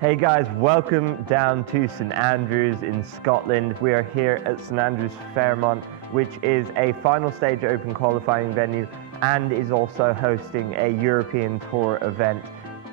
Hey guys, welcome down to St Andrews in Scotland. We are here at St Andrews Fairmont, which is a final stage open qualifying venue and is also hosting a European Tour event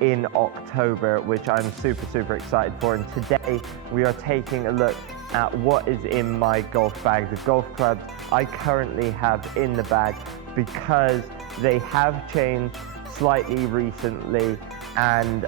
in October, which I'm super excited for. And today we are taking a look at what is in my golf bag, the golf clubs I currently have in the bag, because they have changed slightly recently, and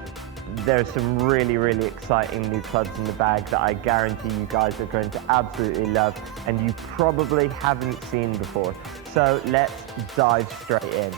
there's some really exciting new clubs in the bag that I guarantee you guys are going to absolutely love and you probably haven't seen before. So let's dive straight in.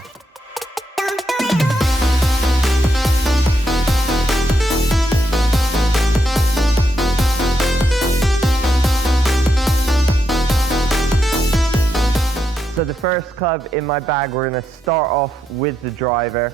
So the first club in my bag, we're going to start off with the driver.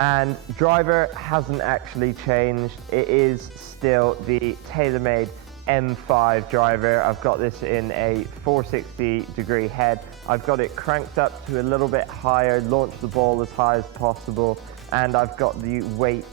And driver hasn't actually changed. It is still the TaylorMade M5 driver. I've got this in a 460-degree head. I've got it cranked up to a little bit higher, launched the ball as high as possible, and I've got the weight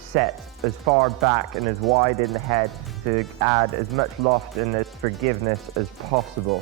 set as far back and as wide in the head to add as much loft and as forgiveness as possible.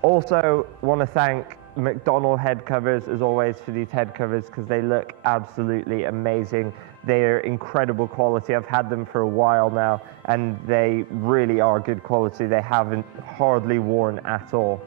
Also want to thank McDonald head covers as always for these head covers, because they look absolutely amazing. They're incredible quality. I've had them for a while now and they really are good quality. They haven't hardly worn at all.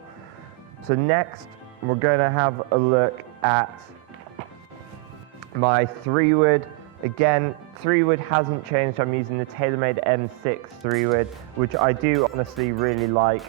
So next we're going to have a look at my 3-wood. Again, 3-wood hasn't changed. I'm using the TaylorMade M6 3-wood, which I do honestly really like.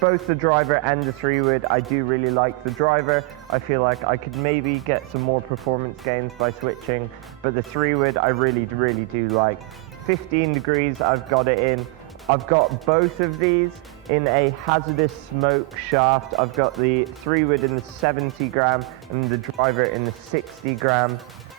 Both the driver and the 3-wood, I do really like the driver. I feel like I could maybe get some more performance gains by switching, but the 3-wood I really do like. 15 degrees I've got it in. I've got both of these in a hazardous smoke shaft. I've got the 3-wood in the 70 gram and the driver in the 60 gram.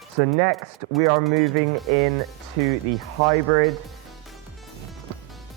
So next we are moving into the hybrid.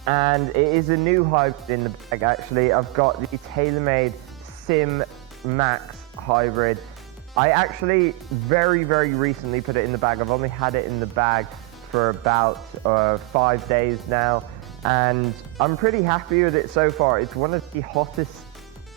And it is a new hybrid in the bag actually. I've got the TaylorMade Sim Max hybrid. I actually very recently put it in the bag. I've only had it in the bag for about 5 days now, and I'm pretty happy with it so far. It's one of the hottest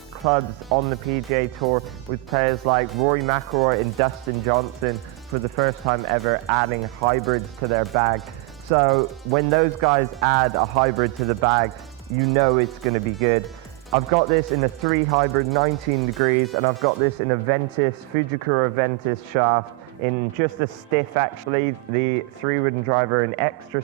clubs on the PGA Tour, with players like Rory McIlroy and Dustin Johnson for the first time ever adding hybrids to their bag. So when those guys add a hybrid to the bag, you know it's going to be good. I've got this in a 3 hybrid, 19 degrees, and I've got this in a Ventus, Fujikura Ventus shaft in just a stiff actually, the 3-wood and driver in extra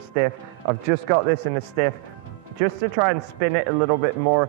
stiff. I've just got this in a stiff just to try and spin it a little bit more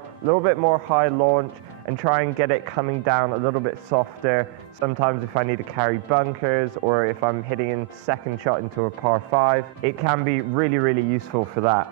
high launch and try and get it coming down a little bit softer. Sometimes if I need to carry bunkers or if I'm hitting in second shot into a par 5, it can be really useful for that.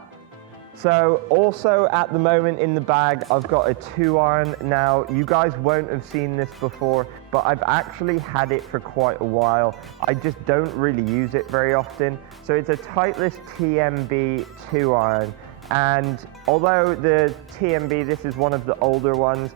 So also at the moment in the bag, I've got a 2-iron. Now, you guys won't have seen this before, but I've actually had it for quite a while. I just don't really use it very often. So it's a Titleist TMB 2-iron. And although the TMB, this is one of the older ones,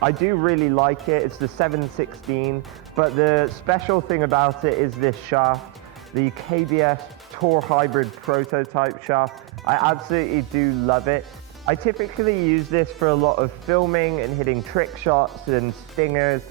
I do really like it. It's the 716, but the special thing about it is this shaft, the KBS Tour Hybrid prototype shaft. I absolutely do love it. I typically use this for a lot of filming and hitting trick shots and stingers,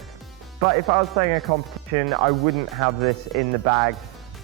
but if I was playing a competition, I wouldn't have this in the bag,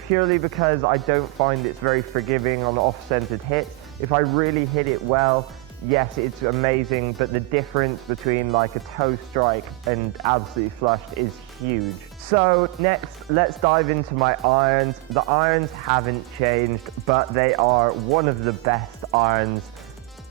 purely because I don't find it's very forgiving on off-centered hits. If I really hit it well, yes, it's amazing, but the difference between like a toe strike and absolutely flushed is huge. So next, let's dive into my irons. The irons haven't changed, but they are one of the best irons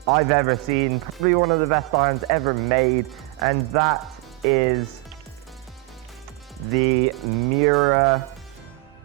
I've ever seen, probably one of the best irons ever made, and that is the Miura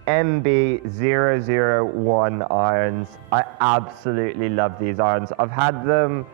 MB001 irons. I absolutely love these irons. I've had them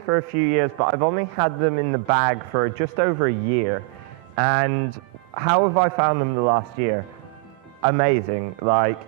for a few years, but I've only had them in the bag for just over a year. And how have I found them the last year? Amazing. Like,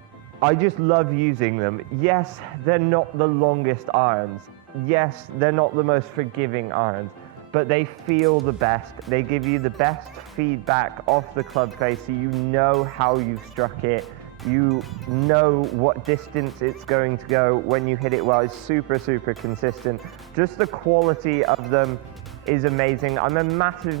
I just love using them. Yes, they're not the longest irons. Yes, they're not the most forgiving irons, but they feel the best. They give you the best feedback off the club face, so you know how you've struck it. You know what distance it's going to go when you hit it well. It's super, super consistent. Just the quality of them is amazing. I'm a massive,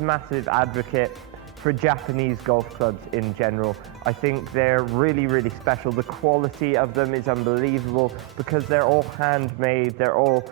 massive advocate for Japanese golf clubs in general. I think they're really, really special. The quality of them is unbelievable because they're all handmade. They're all,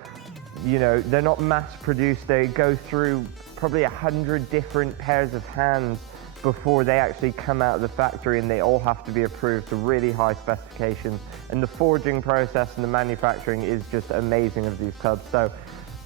you know, they're not mass produced. They go through probably 100 different pairs of hands before they actually come out of the factory, and they all have to be approved to really high specifications. And the forging process and the manufacturing is just amazing of these clubs. So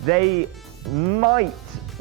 they might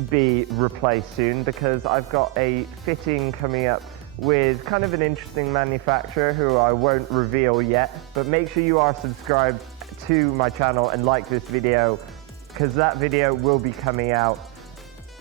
be replaced soon because I've got a fitting coming up with kind of an interesting manufacturer who I won't reveal yet, but make sure you are subscribed to my channel and like this video because that video will be coming out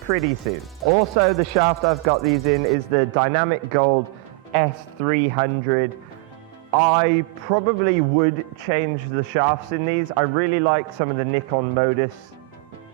pretty soon. Also, the shaft I've got these in is the Dynamic Gold S300. I probably would change the shafts in these. I really like some of the Nikon Modus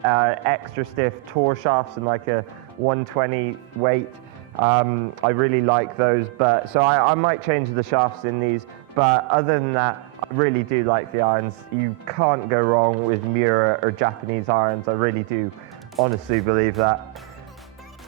extra stiff tour shafts and like a 120 weight. I really like those, but so I might change the shafts in these, but other than that, I really do like the irons. You can't go wrong with Miura or Japanese irons. I really do honestly believe that.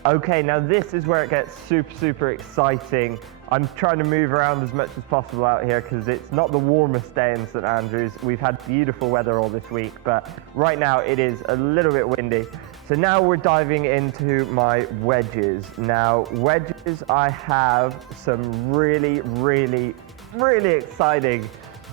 Okay, now this is where it gets super, super exciting. I'm trying to move around as much as possible out here because it's not the warmest day in St Andrews. We've had beautiful weather all this week, but right now it is a little bit windy. So now we're diving into my wedges. Now, wedges, I have some really, really, really exciting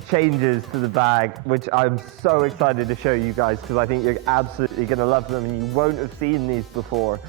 changes to the bag, which I'm so excited to show you guys because I think you're absolutely going to love them and you won't have seen these before.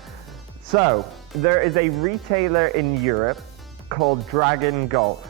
So, there is a retailer in Europe called Dragon Golf.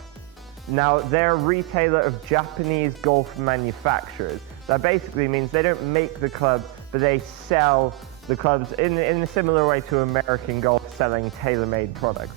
Now, they're a retailer of Japanese golf manufacturers. That basically means they don't make the club, but they sell the clubs in a similar way to American Golf selling tailor-made products.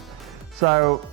So,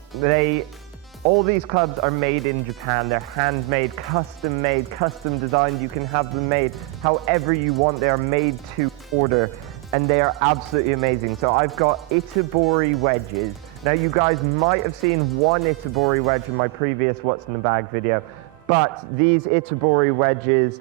all these clubs are made in Japan. They're handmade, custom made, custom designed. You can have them made however you want. They are made to order, and they are absolutely amazing. So I've got Itobori wedges. Now you guys might have seen one Itobori wedge in my previous What's in the Bag video, but these Itobori wedges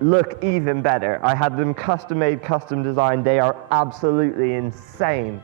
look even better. I had them custom made, custom designed. They are absolutely insane.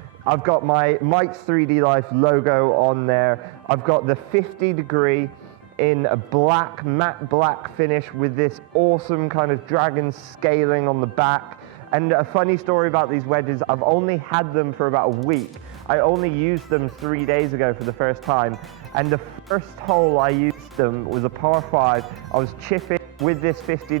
I've got my Mike's 3D Life logo on there. I've got the 50 degree in a black, matte black finish with this awesome kind of dragon scaling on the back. And a funny story about these wedges, I've only had them for about a week. I only used them 3 days ago for the first time. And the first hole I used them was a par 5. I was chipping with this 50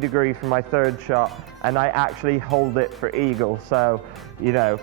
degree for my third shot, and I actually holed it for eagle. So, you know,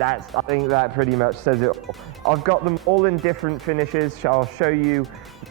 I think that pretty much says it all. I've got them all in different finishes. I'll show you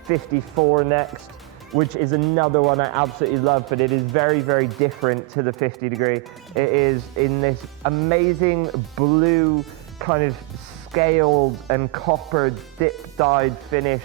54 next, which is another one I absolutely love, but it is very, very different to the 50 degree. It is in this amazing blue kind of scaled and copper dip dyed finish.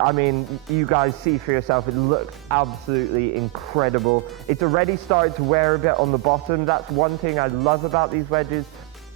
I mean, you guys see for yourself, it looks absolutely incredible. It's already started to wear a bit on the bottom. That's one thing I love about these wedges,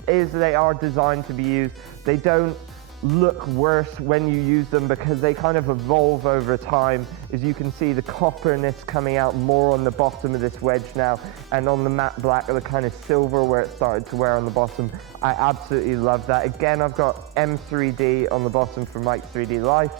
is they are designed to be used. They don't look worse when you use them because they kind of evolve over time. As you can see, the copperness coming out more on the bottom of this wedge now, and on the matte black, the kind of silver where it started to wear on the bottom. I absolutely love that. Again, I've got M3D on the bottom for Mike's 3D Life.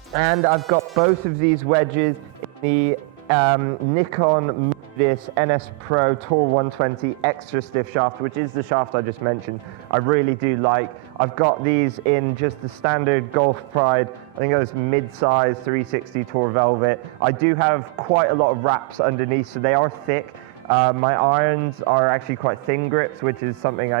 And I've got both of these wedges in the Nikon Modus NS Pro Tour 120 extra stiff shaft, which is the shaft I just mentioned. I really do like. I've got these in just the standard Golf Pride, I think it was mid-size 360 Tour Velvet. I do have quite a lot of wraps underneath, so they are thick. My irons are actually quite thin grips, which is something I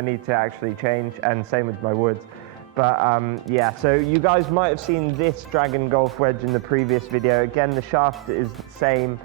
need to actually change, and same with my woods. But yeah, so you guys might have seen this Dragon Golf wedge in the previous video. Again, the shaft is the same.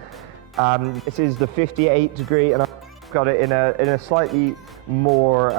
This is the 58 degree, and I've got it in a slightly more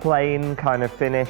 plain kind of finish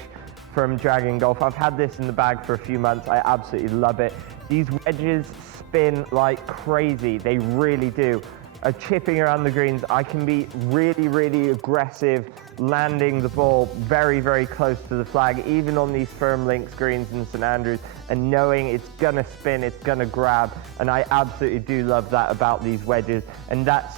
from Dragon Golf. I've had this in the bag for a few months. I absolutely love it. These wedges spin like crazy. They really do. chipping around the greens, I can be really, really aggressive, landing the ball very, very close to the flag, even on these firm links greens in St Andrews, and knowing it's gonna spin, it's gonna grab, and I absolutely do love that about these wedges, and that's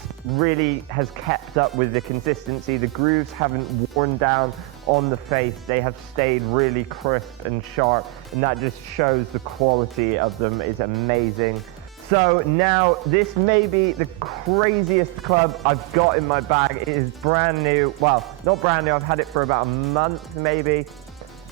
really has kept up with the consistency. The grooves haven't worn down on the face, they have stayed really crisp and sharp, and that just shows the quality of them is amazing. So now this may be the craziest club I've got in my bag. It is brand new, well, not brand new, I've had it for about a month maybe,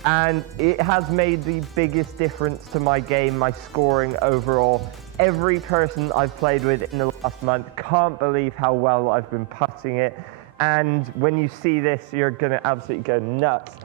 and it has made the biggest difference to my game, my scoring overall. Every person I've played with in the last month can't believe how well I've been putting it, and when you see this, you're gonna absolutely go nuts.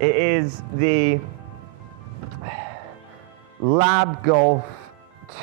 It is the Lab Golf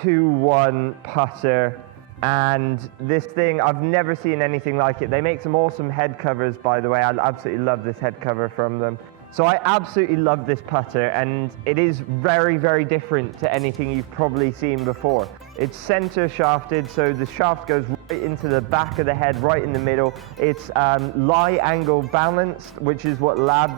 2-1 putter, and this thing, I've never seen anything like it. They make some awesome head covers, by the way. I absolutely love this head cover from them. So I absolutely love this putter, and it is very, very different to anything you've probably seen before. It's center shafted, so the shaft goes right into the back of the head, right in the middle. It's lie angle balanced, which is what Lab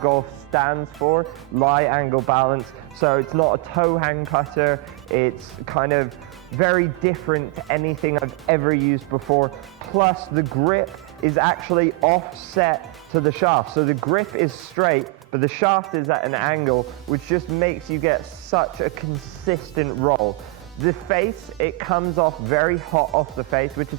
Golf stands for, lie angle balance. So it's not a toe hang putter. It's kind of very different to anything I've ever used before. Plus the grip is actually offset to the shaft. So the grip is straight, but the shaft is at an angle, which just makes you get such a consistent roll. The face, it comes off very hot off the face, which is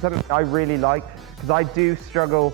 something I really like, because I do struggle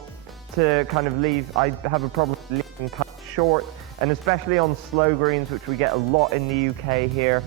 to kind of leave, I have a problem leaving putts short, and especially on slow greens, which we get a lot in the UK here,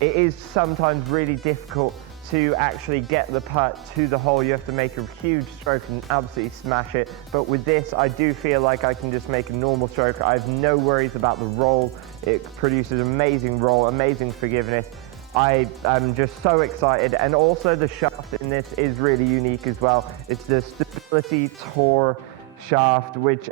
it is sometimes really difficult to actually get the putt to the hole. You have to make a huge stroke and absolutely smash it. But with this, I do feel like I can just make a normal stroke. I have no worries about the roll. It produces amazing roll, amazing forgiveness. I am just so excited, and also the shaft in this is really unique as well. It's the Stability Tour shaft, which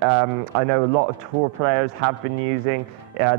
I know a lot of tour players have been using.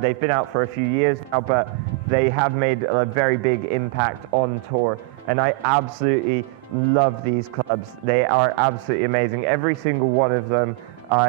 They've been out for a few years now, but they have made a very big impact on tour, and I absolutely love these clubs. They are absolutely amazing. Every single one of them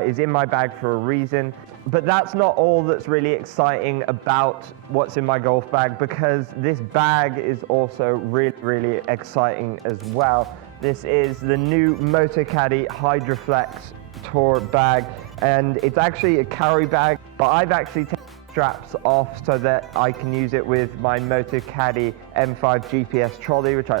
is in my bag for a reason. But that's not all that's really exciting about what's in my golf bag, because this bag is also really, really exciting as well. This is the new MotoCaddy Hydroflex Tour bag, and it's actually a carry bag, but I've actually taken straps off so that I can use it with my MotoCaddy M5 GPS trolley, which I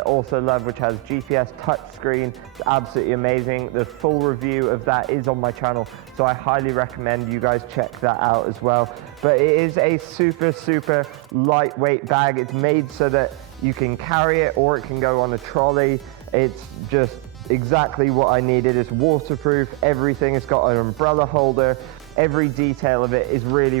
also love, which has GPS touchscreen. It's absolutely amazing. The full review of that is on my channel, so I highly recommend you guys check that out as well. But it is a super, super lightweight bag. It's made so that you can carry it or it can go on a trolley. It's just exactly what I needed. It's waterproof, everything. It's got an umbrella holder. Every detail of it is really,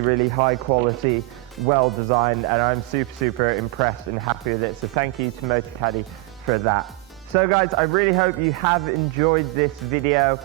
really high quality, well designed, and I'm super, super impressed and happy with it. So thank you to MotoCaddy for that. So guys, I really hope you have enjoyed this video.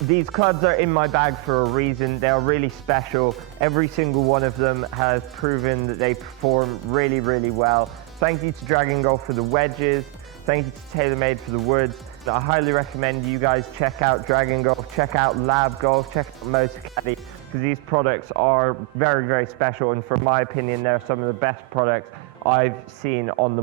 These clubs are in my bag for a reason. They are really special. Every single one of them has proven that they perform really, really well. Thank you to Dragon Golf for the wedges. Thank you to TaylorMade for the woods. I highly recommend you guys check out Dragon Golf, check out Lab Golf, check out MotoCaddy, because these products are very, very special, and from my opinion, they're some of the best products I've seen on the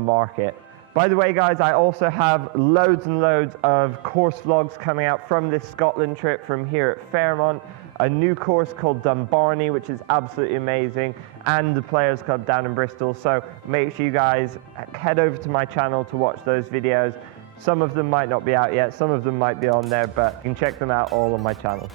market. By the way, guys, I also have loads and loads of course vlogs coming out from this Scotland trip from here at Fairmont, a new course called Dunbarney, which is absolutely amazing, and the Players Club down in Bristol. So make sure you guys head over to my channel to watch those videos. Some of them might not be out yet, some of them might be on there, but you can check them out all on my channel.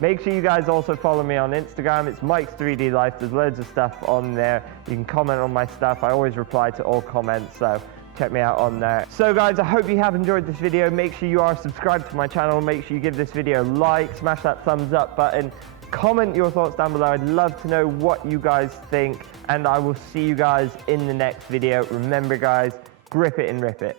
Make sure you guys also follow me on Instagram. It's Mike's 3D Life. There's loads of stuff on there. You can comment on my stuff. I always reply to all comments, so check me out on there. So guys, I hope you have enjoyed this video. Make sure you are subscribed to my channel. Make sure you give this video a like, smash that thumbs up button. Comment your thoughts down below. I'd love to know what you guys think, and I will see you guys in the next video. Remember guys, grip it and rip it.